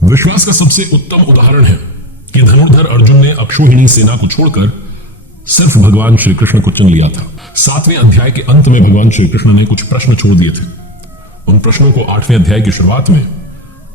विश्वास का सबसे उत्तम उदाहरण है कि धनुर्धर अर्जुन ने अक्षौहिणी सेना को छोड़कर सिर्फ भगवान श्री कृष्ण को चुन लिया था। 7वें अध्याय के अंत में भगवान श्री कृष्ण ने कुछ प्रश्न छोड़ दिए थे। उन प्रश्नों को 8वें अध्याय की शुरुआत में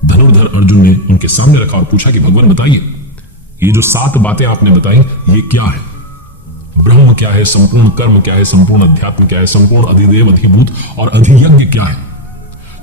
धनुर्धर अर्जुन ने उनके सामने रखा और पूछा कि भगवान बताइए, ये जो 7 बातें आपने बताई ये क्या है? ब्रह्म क्या है, संपूर्ण कर्म क्या है, संपूर्ण अध्यात्म क्या है, संपूर्ण अधिदेव अधिभूत और अधियज्ञ क्या है?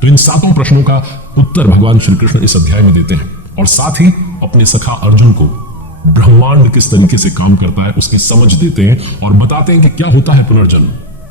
तो इन 7 प्रश्नों का उत्तर भगवान श्री कृष्ण इस अध्याय में देते हैं और साथ ही अपने सखा अर्जुन को ब्रह्मांड किस तरीके से काम करता है उसकी समझ देते हैं और बताते हैं कि क्या होता है पुनर्जन्म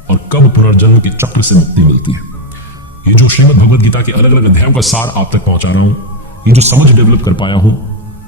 और कब पुनर्जन्म के चक्र से मुक्ति मिलती है। ये जो श्रीमद् भगवद गीता के अलग अलग अध्यायों का सार आप तक पहुंचा रहा हूं, ये जो समझ डेवलप कर पाया हूं,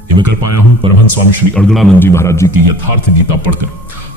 ये मैं कर पाया हूं परमहंस स्वामी श्री अड़गड़ानंद जी महाराज जी की यथार्थ गीता पढ़कर।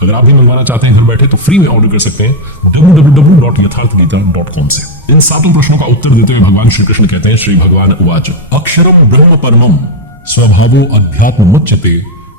अगर आप भी मंगवाना चाहते हैं घर बैठे तो फ्री में ऑर्डर कर सकते हैं www.यथार्थगीता.com से। इन 7 प्रश्नों का उत्तर देते हुए भगवान श्री कृष्ण कहते हैं, श्री भगवान उवाच अक्षरम ब्रह्म परमम स्वभावो अध्यात्म मुच्यते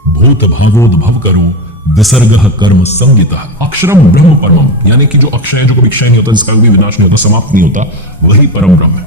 भूत भावोद्भव करो विसर्ग कर्म संगिता। अक्षरम ब्रह्म परमम यानी कि जो अक्षय है, जो कभी क्षय नहीं होता, जिसका कभी विनाश नहीं होता, समाप्त नहीं होता, वही परम ब्रह्म है।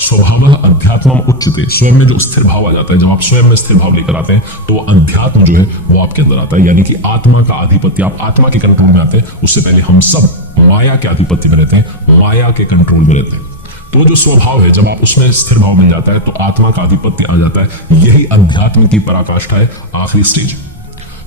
स्वभाव अध्यात्मम उच्चते, स्वयं में जो स्थिर भाव आ जाता है, जब आप स्वयं में स्थिर भाव लेकर आते हैं तो अध्यात्म जो है वो आपके अंदर आता है, यानी कि आत्मा का आधिपत्य, आप आत्मा के कंट्रोल में आते हैं। उससे पहले हम सब माया के आधिपत्य में रहते हैं, माया के कंट्रोल में रहते हैं। तो जो स्वभाव है, जब आप उसमें स्थिर भाव मिल जाता है तो आत्मा का आधिपत्य आ जाता है। यही अध्यात्म की पराकाष्ठा है, आखिरी स्टेज।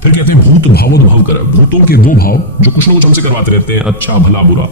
फिर कहते हैं भूत भावोद्भव कर, भूतों के वो भाव जो कुछ ना कुछ हमसे करवाते रहते हैं, अच्छा भला बुरा,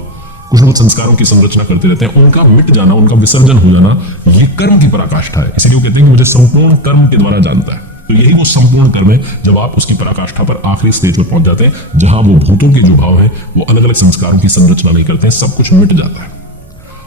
कुछ ना कुछ संस्कारों की संरचना करते रहते हैं, उनका मिट जाना, उनका विसर्जन हो जाना, ये कर्म की पराकाष्ठा है। इसलिए वो कहते हैं कि मुझे संपूर्ण कर्म के द्वारा जानता है। तो यही वो संपूर्ण कर्म है जब आप उसकी पराकाष्ठा पर आखिरी स्टेज पर पहुंच जाते हैं, जहां वो भूतों के जो भाव है वो अलग अलग संस्कारों की संरचना नहीं करते हैं, सब कुछ मिट जाता है।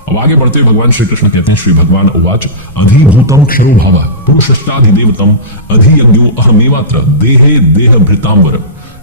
अब आगे बढ़ते हुए भगवान श्री कृष्ण कहते हैं, श्री भगवान उवाच अधिभूतम क्षरो भावः पुरुषश्चाधिदेवतम अधियज्ञो अहमेवात्र देहे देह भृतांबर।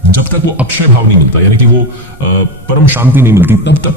जब तक वो अक्षय भाव नहीं मिलता, यानी कि वो परम शांति नहीं मिलती, तब तक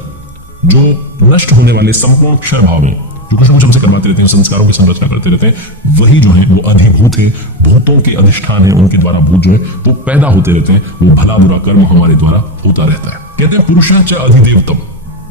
जो नष्ट होने वाले संपूर्ण क्षर भाव में जो कुछ कुछ हमसे करवाते रहते हैं, संस्कारों की संरचना करते रहते हैं, वही जो है वो अधिभूत है, भूतों के अधिष्ठान है, उनके द्वारा भूत जो है वो पैदा होते रहते हैं, वो भला बुरा कर्म हमारे द्वारा होता रहता है। कहते हैं पुरुषाच अधिदेवतम,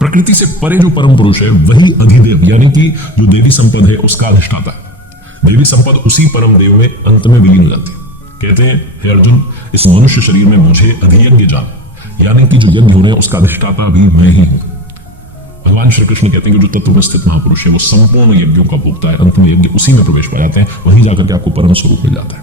प्रकृति से परे जो परम पुरुष है वही अधिदेव, यानी कि जो देवी संपद है उसका अधिष्ठाता है। देवी संपद उसी परम देव में अंत में विलीन हो जाती है। कहते हैं, हे अर्जुन, इस मनुष्य शरीर में मुझे अधियज्ञ जान, यानी कि जो यज्ञ हो रहे हैं उसका अधिष्ठाता भी मैं ही हूं। भगवान श्री कृष्ण कहते हैं कि जो तत्व में स्थित महापुरुष है वो संपूर्ण यज्ञों का भोक्ता है, अंत में यज्ञ उसी में प्रवेश पा जाते हैं, वहीं जाकर के आपको परम स्वरूप मिल जाता है।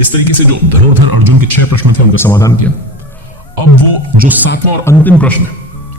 इस तरीके से जो धनुर्धर अर्जुन के 6 प्रश्न थे उनका समाधान किया। अब वो जो 7वां और अंतिम प्रश्न है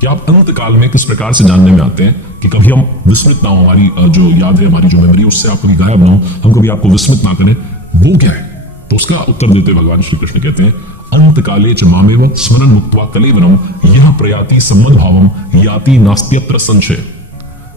कि आप अंत काल में किस प्रकार से जानने में आते हैं कि कभी हम विस्मृत ना हो, हमारी जो याद है, हमारी जो मेमोरी, उससे आप कभी गायब ना हो, हम कभी आपको विस्मृत ना करें, वो क्या है? तो उसका उत्तर देते हुए भगवान श्री कृष्ण कहते हैं, अंत काले च मामेव स्मरण मुक्त्वा कलेवरम यह प्रयाति सम्मदभावम याति नास्त्यत्र संशय।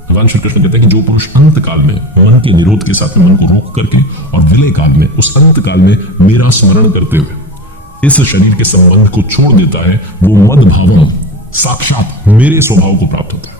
भगवान श्री कृष्ण कहते हैं कि जो पुरुष अंत काल में मन के निरोध के साथ में मन को रोक करके और विलय काल में, उस अंत काल में मेरा स्मरण करते हुए इस शरीर के संबंध को छोड़ देता है, वो मद भावम, साक्षात मेरे स्वभाव को प्राप्त होता है।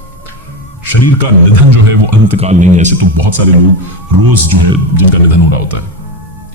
शरीर का निधन जो है वो अंत काल नहीं है। ऐसे तो बहुत सारे लोग रोज जो है जिनका निधन हो रहा होता है,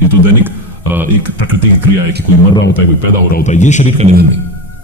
ये तो दैनिक एक प्रकृति की क्रिया है कि कोई मर रहा होता है, कोई पैदा हो रहा होता है। ये शरीर का निधन नहीं,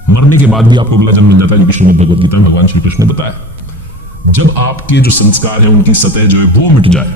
मरने के बाद भी आपको अगला जन्म मिल जाता है, जो कि श्रीमद् भगवद गीता में भगवान श्री कृष्ण ने बताया। जब आपके जो संस्कार है उनकी सतह जो है वो मिट जाए,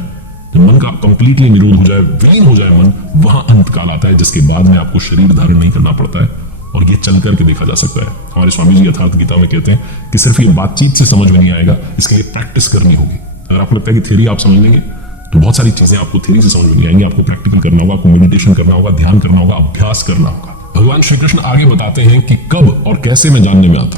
जब मन का कंप्लीटली निरोध हो जाए, विलीन हो जाए मन, वहां अंत काल आता है, जिसके बाद में आपको शरीर धारण नहीं करना पड़ता है और ये चल करके देखा जा सकता है। हमारे स्वामी जी यथार्थ गीता में कहते हैं कि सिर्फ ये बातचीत से समझ में नहीं आएगा, इसके लिए प्रैक्टिस करनी होगी। अगर आपको लगता है कि थ्योरी आप समझ लेंगे तो बहुत सारी चीजें आपको थ्योरी से समझ में नहीं आएंगी, आपको प्रैक्टिकल करना होगा, आपको मेडिटेशन करना होगा, ध्यान करना होगा, अभ्यास करना होगा। भगवान श्री कृष्ण आगे बताते हैं कि कब और कैसे मैं जानने में आता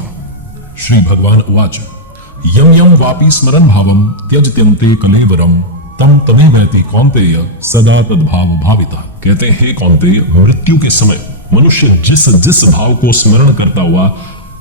हूं। श्री भगवान उवाच यम यम वापी स्मरण भावम त्यजत्यन्ते कलेवरम तम तमे वैति कौन्तेय सदा तद्भाव भाविता। कहते हैं, हे कौन्तेय, मृत्यु के समय मनुष्य जिस जिस भाव को स्मरण करता हुआ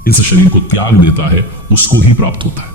इस शरीर को त्याग देता है उसको ही प्राप्त होता है।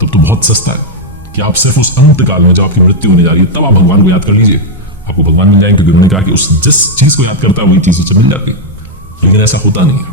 तब तो बहुत सस्ता है कि आप सिर्फ उस अंत काल में जब आपकी मृत्यु होने जा रही है तब आप भगवान को याद कर लीजिए, आपको भगवान मिल जाएंगे, क्योंकि उन्होंने कहा कि उस जिस चीज को याद करता है वही चीज उसे मिल जाती है। लेकिन ऐसा होता नहीं है,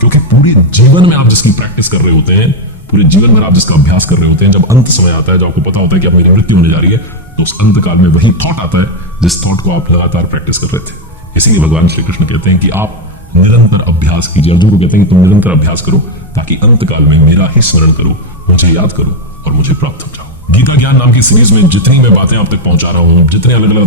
क्योंकि पूरे जीवन में आप जिसकी प्रैक्टिस कर रहे होते हैं, पूरे जीवन भर आप जिसका अभ्यास कर रहे होते हैं, जब अंत समय आता है, जब आपको पता होता है कि अब मेरी मृत्यु होने जा रही है, तो उस अंत काल में वही थॉट आता है जिस थॉट को आप लगातार प्रैक्टिस कर रहे थे। इसीलिए भगवान श्री कृष्ण कहते हैं कि आप निरंतर अभ्यास कीजिए। अर्जुन को कहते हैं कि तुम निरंतर अभ्यास करो ताकि अंत काल में मेरा ही स्मरण करो, मुझे याद करो और मुझे प्राप्त हो जाओ। गीता ज्ञान नाम की सीरीज में जितनी मैं बातें आप तक पहुंचा रहा हूं, जितने अलग अलग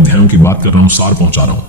अध्यायों की बात कर रहा हूं, सार पहुंचा रहा हूं,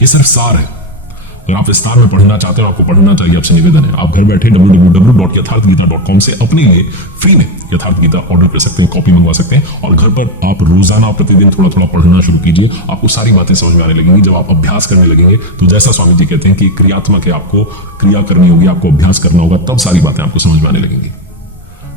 ये सिर्फ सार है। अगर आप विस्तार में पढ़ना चाहते हो, आपको पढ़ना चाहिए, आपसे निवेदन है आप घर बैठे www.यथार्थगीता.com से अपने लिए फ्री में यथार्थ गीता ऑर्डर कर सकते हैं, कॉपी मंगवा सकते हैं और घर पर आप रोजाना प्रतिदिन थोड़ा थोड़ा पढ़ना शुरू कीजिए। आपको सारी बातें समझ में आने लगेंगी। जब आप अभ्यास करने लगेंगे तो जैसा स्वामी जी कहते हैं कि क्रियात्मक है, आपको क्रिया करनी होगी, आपको अभ्यास करना होगा, तब सारी बातें आपको समझ में आने लगेंगी।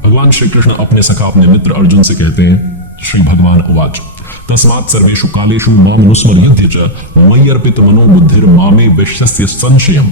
भगवान श्री कृष्ण अपने सखा अपने मित्र अर्जुन से कहते हैं, श्री भगवान उवाच तस्मात् सर्वेषु कालेषु माम अनुस्मर्यन्ते च मयि अर्पित मनो बुद्धिर मामे वैश्यस्य संशयम्।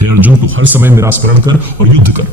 हे अर्जुन, तू हर समय मेरा स्मरण कर और युद्ध कर।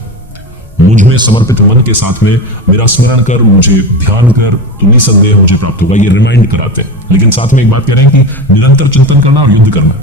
मुझ में समर्पित मन के साथ में मेरा स्मरण कर, मुझे ध्यान कर, तो निसंदेह मुझे प्राप्त होगा। ये रिमाइंड कराते हैं, लेकिन साथ में एक बात कह रहे हैं कि निरंतर चिंतन करना और युद्ध करना।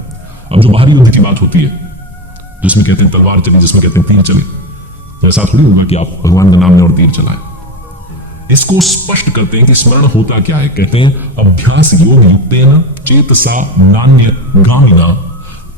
अब जो बाहरी युद्ध की बात होती है, जिसमें कहते हैं तलवार चली, जिसमें कहते हैं तीर चले, तो ऐसा थोड़ी होगा कि आप भगवान का नाम लें और तीर चलाएं। इसको स्पष्ट करते हैं कि स्मरण होता क्या है। कहते हैं अभ्यास योग युक्तेन चेतसा नान्य गामिना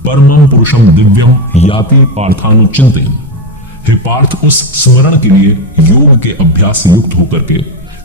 परमं पुरुषम दिव्यम याति पार्थानुचिंतयन्। हे पार्थ, उस स्मरण के लिए योग के अभ्यास से युक्त होकर के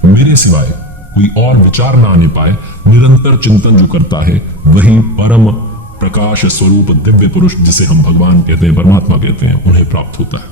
मेरे सिवाय कोई और विचार ना आने पाए, निरंतर चिंतन जो करता है वही परम प्रकाश स्वरूप दिव्य पुरुष, जिसे हम भगवान कहते हैं, परमात्मा कहते हैं, उन्हें प्राप्त होता है।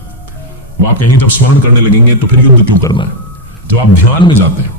वो आप कहेंगे जब स्मरण करने लगेंगे तो फिर युद्ध क्यों करना है? जब आप ध्यान में जाते हैं,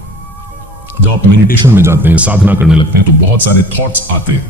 जब आप मेडिटेशन में जाते हैं, साधना करने लगते हैं, तो बहुत सारे थॉट्स आते हैं,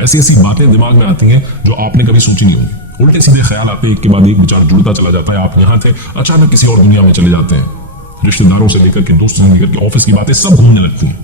ऐसी ऐसी बातें दिमाग में आती हैं जो आपने कभी सोची नहीं होगी। उल्टे सीधे ख्याल आते हैं, एक के बाद एक विचार जुड़ता चला जाता है। आप यहां थे, अचानक किसी और दुनिया में चले जाते हैं, रिश्तेदारों से लेकर के, दोस्तों से लेकर के, ऑफिस की बातें सब घूमने लगती हैं।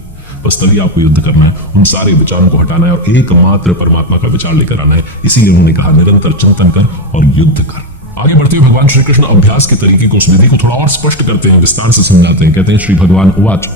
बस तभी आपको युद्ध करना है, उन सारे विचारों को हटाना है और एकमात्र परमात्मा का विचार लेकर आना है। इसीलिए उन्होंने कहा निरंतर चिंतन कर और युद्ध कर। आगे बढ़ते हुए भगवान श्री कृष्ण अभ्यास के तरीके को, उस विधि को थोड़ा और स्पष्ट करते हैं, विस्तार से समझाते हैं। कहते हैं श्री भगवान उवाच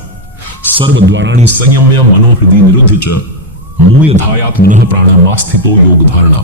सर्व द्वाराणि संयम्य मनोहृदि निरुद्ध च मूय धायात मनः प्राणमास्थितो योग धारणा।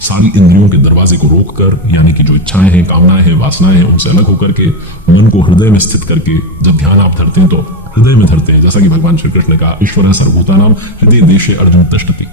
सारी इंद्रियों के दरवाजे को रोककर, यानी कि जो इच्छाएं हैं, कामनाएं हैं, वासनाएं हैं, उनसे अलग होकर के मन को हृदय में स्थित करके जब ध्यान आप धरते हैं तो हृदय में धरते हैं। जैसा कि भगवान श्री कृष्ण ने कहा, ईश्वर सर्वभूतानां हृदय देशे अर्जुन तिष्ठति।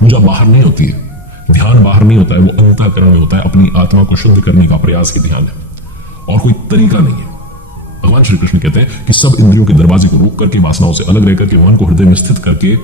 पूजा बाहर नहीं होती है, ध्यान बाहर नहीं होता है, वो अंतःकरण में होता है। अपनी आत्मा को शुद्ध करने का प्रयास ही ध्यान है और कोई तरीका नहीं है। भगवान श्री कृष्ण कहते हैं कि सब इंद्रियों के दरवाजे को रोक करके, वासनाओं से अलग रहकर के, मन को हृदय में स्थित करके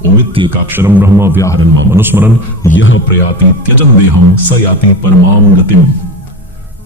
ओमित्येकाक्षरं ब्रह्म व्याहरन् माम अनुस्मरन् यह प्रयाति त्यजन् देहं स याति परमां गतिम्।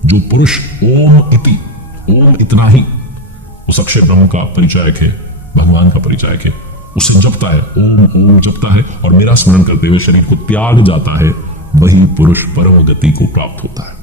जो पुरुष ओम इति, ओम इतना ही, उस अक्षय ब्रह्म का परिचायक है, भगवान का परिचायक है, उसे जपता है, ओम ओम जपता है और मेरा स्मरण करते हुए शरीर को त्याग जाता है, वही पुरुष परम गति को प्राप्त होता है।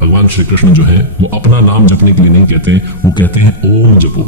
भगवान श्री कृष्ण जो है वो अपना नाम जपने के लिए नहीं कहते, वो कहते हैं ओम जपो।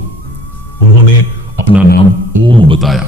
उन्होंने अपना नाम ओम बताया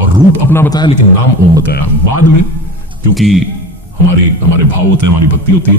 और रूप अपना बताया, लेकिन नाम ओम बताया। बाद में क्योंकि हमारे भाव होते हैं, हमारी भक्ति होती है,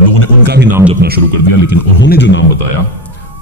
लोगों ने उनका भी नाम जपना शुरू कर दिया, लेकिन उन्होंने जो नाम बताया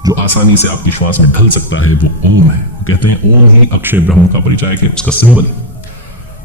जो आसानी से आपकी श्वास में ढल सकता है, वो ओम है। वो कहते हैं ओम ही अक्षय ब्रह्म का परिचायक है, उसका सिंबल।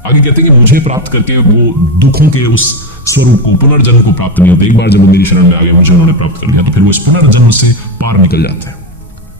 आगे कहते हैं कि मुझे प्राप्त करके वो दुखों के उस स्वरूप को, पुनर्जन्म को प्राप्त नहीं होते। एक बार जब वो मेरी शरण में आ गए, मुझे उन्होंने प्राप्त कर लिया, तो फिर वो इस पुनर्जन्म से पार निकल जाते हैं।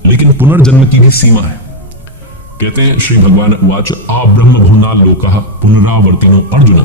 लेकिन पुनर्जन्म की भी सीमा है। कहते हैं श्री भगवान वाच आ ब्रह्म भुवना लोकः पुनरावर्तिनो अर्जुन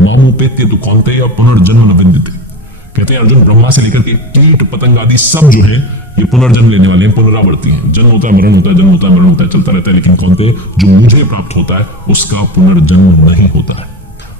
मामुपेत्य तु कौन्तेय पुनर्जन्म न विद्यते। कहते हैं अर्जुन, ब्रह्मा से लेकर के कीट पतंग आदि सब जो है ये पुनर्जन्म लेने वाले हैं, पुनरावर्ती हैं। जन्म होता है, मरण होता है, जन्म होता है, मरण होता है, चलता रहता है। लेकिन कौन्तेय, जो मुझे प्राप्त होता है उसका पुनर्जन्म नहीं होता है।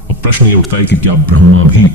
और प्रश्न ये उठता है कि क्या ब्रह्मा भी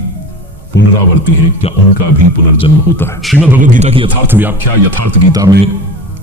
पुनरावर्ती हैं? क्या उनका भी पुनर्जन्म होता है? श्रीमद् भगवद गीता की यथार्थ व्याख्या यथार्थ गीता में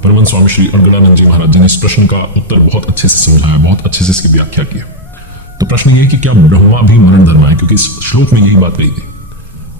परमहंस स्वामी श्री अद्गदानंद जी महाराज जी ने इस प्रश्न का उत्तर बहुत अच्छे से समझाया, बहुत अच्छे से इसकी व्याख्या की। तो प्रश्न ये कि क्या ब्रह्मा भी मरण धर्म है? क्योंकि इस श्लोक में यही बात कही गई।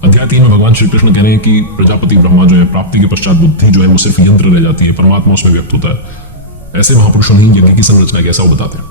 अध्याय 3 में भगवान श्री कृष्ण कह रहे हैं कि प्रजापति ब्रह्मा जो है, प्राप्ति के पश्चात बुद्धि जो है वो सिर्फ यंत्र रह जाती है, परमात्मा उसमें व्यक्त होता है। ऐसे महापुरुषों ने यज्ञ की संरचना कैसा वो बताते हैं।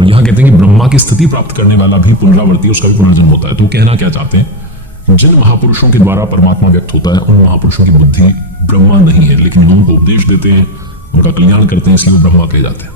और यहाँ कहते हैं कि ब्रह्मा की स्थिति प्राप्त करने वाला भी पुनरावर्ती, उसका भी पुनर्जन्म होता है। तो कहना क्या चाहते हैं, जिन महापुरुषों के द्वारा परमात्मा व्यक्त होता है उन महापुरुषों की बुद्धि ब्रह्मा नहीं है, लेकिन लोगों को उपदेश देते हैं, उनका कल्याण करते हैं, इसलिए वो ब्रह्मा कहे जाते हैं।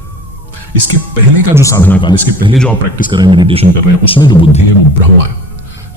इसके पहले का जो साधना काल, इसके पहले जो आप प्रैक्टिस कर रहे हैं, मेडिटेशन कर रहे हैं, उसमें जो बुद्धि है वो ब्रह्मा है।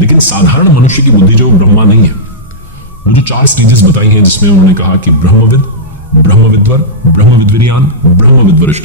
लेकिन साधारण मनुष्य की बुद्धि जो ब्रह्मा नहीं है। वो जो 4 स्टेजेस बताई हैं, जिसमें उन्होंने कहा कि ब्रह्मविद, ब्रह्मविद्वर, ब्रह्मविद्विरियान, ब्रह्मविद्वरिष्ठ।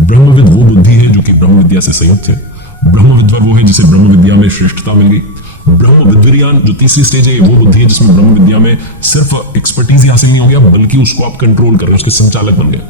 ब्रह्मविद वो बुद्धि है जो कि ब्रह्म विद्या से संयुक्त है। ब्रह्मविद्वर वो है जिसे ब्रह्म विद्या में श्रेष्ठता मिल गई। ब्रह्मविद्विरियान जो तीसरी स्टेज है, वो बुद्धि है जिसमें ब्रह्म विद्या में सिर्फ एक्सपर्टीज हासिल नहीं हो गया, बल्कि उसको आप कंट्रोल कर रहे हैं, उसके संचालक बन गए।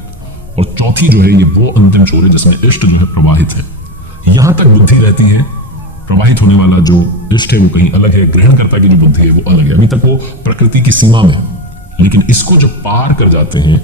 और चौथी जो है ये वो अंतिम छोर है जिसमें इष्ट जो है प्रवाहित है। यहां तक बुद्धि रहती है, प्रवाहित होने वाला जो इष्ट है वो कहीं अलग है, ग्रहणकर्ता की जो बुद्धि है वो अलग है। अभी तक वो प्रकृति की सीमा में है, लेकिन इसको जब पार कर जाते हैं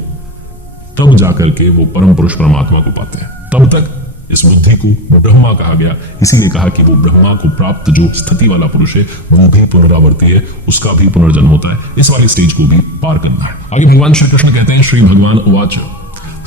तब जाकर के वो परम पुरुष परमात्मा को पाते हैं। तब तक इस बुद्धि को ब्रह्मा कहा गया, इसीलिए कहा कि वो ब्रह्मा को प्राप्त जो स्थिति वाला पुरुष है वो भी पुनरावर्ती है, उसका भी पुनर्जन्म होता है। इस वाली स्टेज को भी पार करना है। आगे भगवान श्री कृष्ण कहते हैं, श्री भगवान उवाच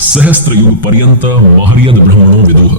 सहस्त्र युग पर्यंत महर्यद ब्रह्मणो विदुः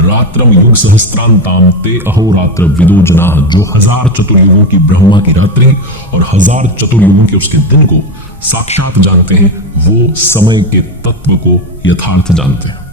रात्रम युग सहस्त्रांताम ते अहोरात्र विदो जना। जो 1000 चतुर्युगों की ब्रह्मा की रात्रि और 1000 चतुर्युगों के उसके दिन को साक्षात जानते हैं, वो समय के तत्व को यथार्थ जानते हैं।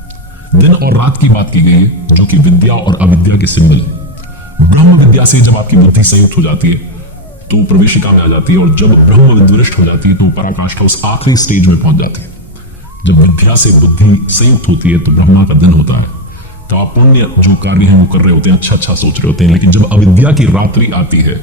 दिन और रात की बात की गई है, जो कि विद्या और अविद्या के सिंबल है। ब्रह्म विद्या से जब आपकी बुद्धि संयुक्त हो जाती है तो प्रवेशिका में आ जाती है, और जब ब्रह्म विद्वरिष्ठ हो जाती है तो पराकाष्ठा उस आखिरी स्टेज में पहुंच जाती है। जब विद्या से बुद्धि संयुक्त होती है तो ब्रह्मा का दिन होता है, तो आप पुण्य जो कार्य हैं वो कर रहे होते हैं, अच्छा अच्छा सोच रहे होते हैं। लेकिन जब अविद्या की रात्रि आती है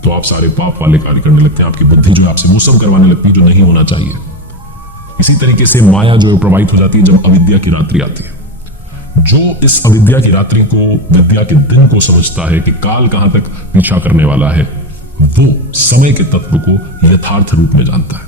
तो आप सारे पाप वाले कार्य करने लगते हैं, आपकी बुद्धि जो है आपसे वो सब करवाने लगती है जो नहीं होना चाहिए। इसी तरीके से माया जो है प्रवाहित हो जाती है जब अविद्या की रात्रि आती है। जो इस अविद्या की रात्रि को, विद्या के दिन को समझता है कि काल कहां तक पीछा करने वाला है, वो समय के तत्व को यथार्थ रूप में जानता है।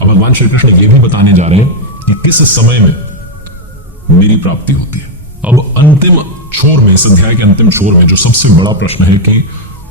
अब भगवान श्री कृष्ण ये भी बताने जा रहे हैं कि किस समय में मेरी प्राप्ति होती है। अब अंतिम छोर में, इस अध्याय के अंतिम छोर में जो सबसे बड़ा प्रश्न है कि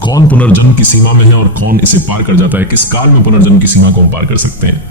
कौन पुनर्जन्म की सीमा में है और कौन इसे पार कर जाता है, किस काल में पुनर्जन्म की सीमा को हम पार कर सकते हैं,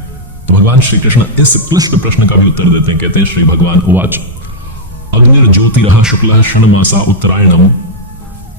तो भगवान श्री कृष्ण इस क्लिष्ट प्रश्न का भी उत्तर देते हैं। कहते हैं, श्री भगवान उवाच अग्निर्ज्योतिरः शुक्लः षण्मासा उत्तरायणम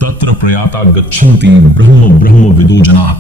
तत्र प्रयाता गच्छन्ति ब्रह्म ब्रह्म विदो जनाः।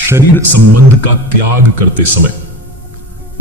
शरीर संबंध का त्याग करते समय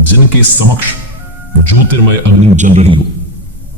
जिनके समक्ष ज्योतिर्मय अग्नि जल रही हो,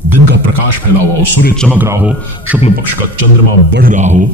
दिन का प्रकाश फैला हुआ हो, सूर्य चमक रहा हो, शुक्ल पक्ष का चंद्रमा बढ़ रहा हो,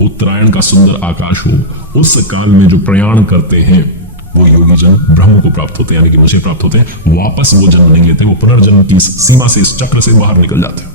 उत्तरायण का सुंदर आकाश हो, उस काल में जो प्रयाण करते हैं वो योगी जन ब्रह्म को प्राप्त होते हैं, यानी कि मुझे प्राप्त होते हैं। वापस वो जन्म नहीं लेते, वो पुनर्जन्म की सीमा से, इस चक्र से बाहर निकल जाते हैं।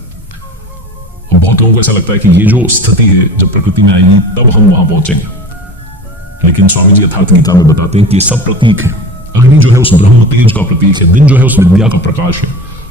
और बहुत लोगों को ऐसा लगता है कि ये जो स्थिति है जब प्रकृति में आएगी तब हम वहां पहुंचेंगे, लेकिन स्वामी जी यथार्थ गीता में बताते हैं कि सब प्रतीक है। अग्नि जो है उस ब्रह्म तेज का प्रतीक है, दिन जो है उस विद्या का प्रकाश है,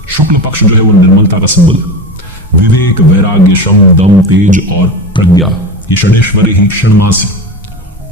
शुक्ल पक्ष जो है वो निर्मलता का सिंबल है, विवेक वैराग्य शम दम तेज और प्रज्ञा ये षडेश्वरी ही क्षणमास है।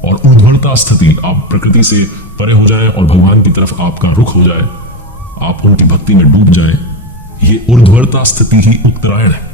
और ऊर्ध्वता स्थिति, आप प्रकृति से परे हो जाए और भगवान की तरफ आपका रुख हो जाए, आप उनकी भक्ति में डूब जाए, ये ऊर्ध्वता स्थिति ही उत्तरायण है।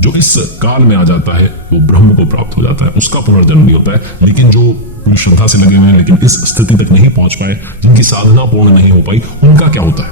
जो इस काल में आ जाता है वो ब्रह्म को प्राप्त हो जाता है, उसका पुनर्जन्म नहीं होता है। लेकिन जो पूरी श्रद्धा से लगे हुए हैं लेकिन इस स्थिति तक नहीं पहुंच पाए, जिनकी साधना पूर्ण नहीं हो पाई, उनका क्या होता है?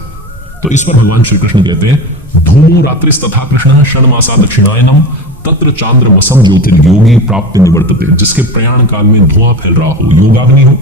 तो इस पर भगवान श्री कृष्ण कहते हैं, धूमो रात्रिस तथा कृष्ण षण्मासा दक्षिणायनम तत्र चांद्रमसम ज्योतिर्योगी प्राप्त निवर्तते। जिसके प्रयाण काल में धुआं फैल रहा हो, योगाग्नि हो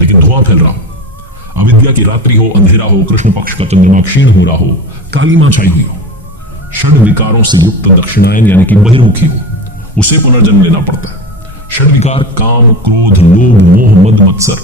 लेकिन धुआं फैल रहा हो, अविद्या की रात्रि हो, अंधेरा हो, कृष्ण पक्ष का चंद्रमा क्षीण हो रहा हो, काली मां छाई हुई हो, षड विकारों से युक्त दक्षिणायन यानी कि बहिर्मुखी हो, उसे पुनर्जन्म लेना पड़ता है। षड विकार काम, क्रोध, लोभ, मोह, मद, मत्सर,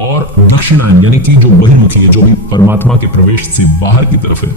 और दक्षिणायन यानी कि जो बहिर्मुखी है, जो भी परमात्मा के प्रवेश से बाहर की तरफ है,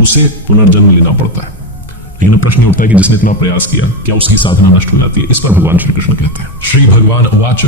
उसे पुनर्जन्म लेना पड़ता है। लेकिन प्रश्न उठता है कि जिसने इतना प्रयास किया, क्या उसकी साधना नष्ट हो जाती है? इस पर भगवान श्री कृष्ण कहते हैं, श्री भगवान उवाच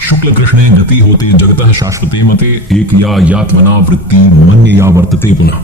शुक्ल कृष्णे गति होते जगतः शाश्वते मते एक या यात्वना वृत्ति मन्य या वर्तते पुनः।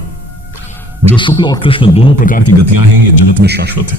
जो शुक्ल और कृष्ण दोनों प्रकार की गतियां हैं, ये जगत में शाश्वत है,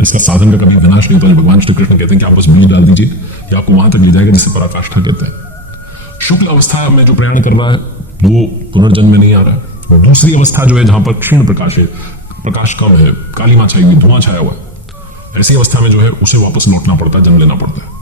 इसका साधन का कभी विनाश नहीं होता। भगवान श्री कृष्ण कहते हैं कि आप बस बीज डाल दीजिए, ये आपको वहां तक ले जाएगा जिसे पराकाष्ठा कहते हैं। शुक्ल अवस्था में जो प्रयाण कर रहा है वो पुनर्जन्म में नहीं आ रहा है। दूसरी अवस्था जो है जहां पर क्षीण प्रकाश है, प्रकाश कम है, काली मां छाई हुई, धुआं छाया हुआ है, ऐसी अवस्था में जो है उसे वापस लौटना पड़ता है, जन्म लेना पड़ता है।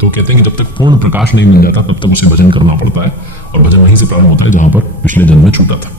तो कहते हैं कि जब तक पूर्ण प्रकाश नहीं मिल जाता तब तक उसे भजन करना पड़ता है, और भजन वहीं से प्रारंभ होता है जहां पर पिछले जन्म में छूटा था।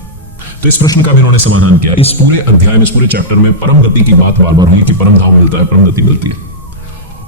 तो इस प्रश्न का भी उन्होंने समाधान किया। इस पूरे अध्याय में, इस पूरे चैप्टर में परम गति की बात बार बार हुई कि परम धाम मिलता है, परम गति मिलती है,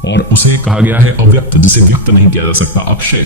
और उसे कहा गया है अव्यक्त, जिसे व्यक्त नहीं किया जा सकता, अक्षय,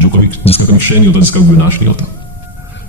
जो कभी, जिसका कभी क्षय नहीं होता, जिसका विनाश नहीं होता।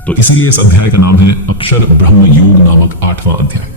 तो इसीलिए इस अध्याय का नाम है अक्षर ब्रह्म योग नामक 8वां अध्याय।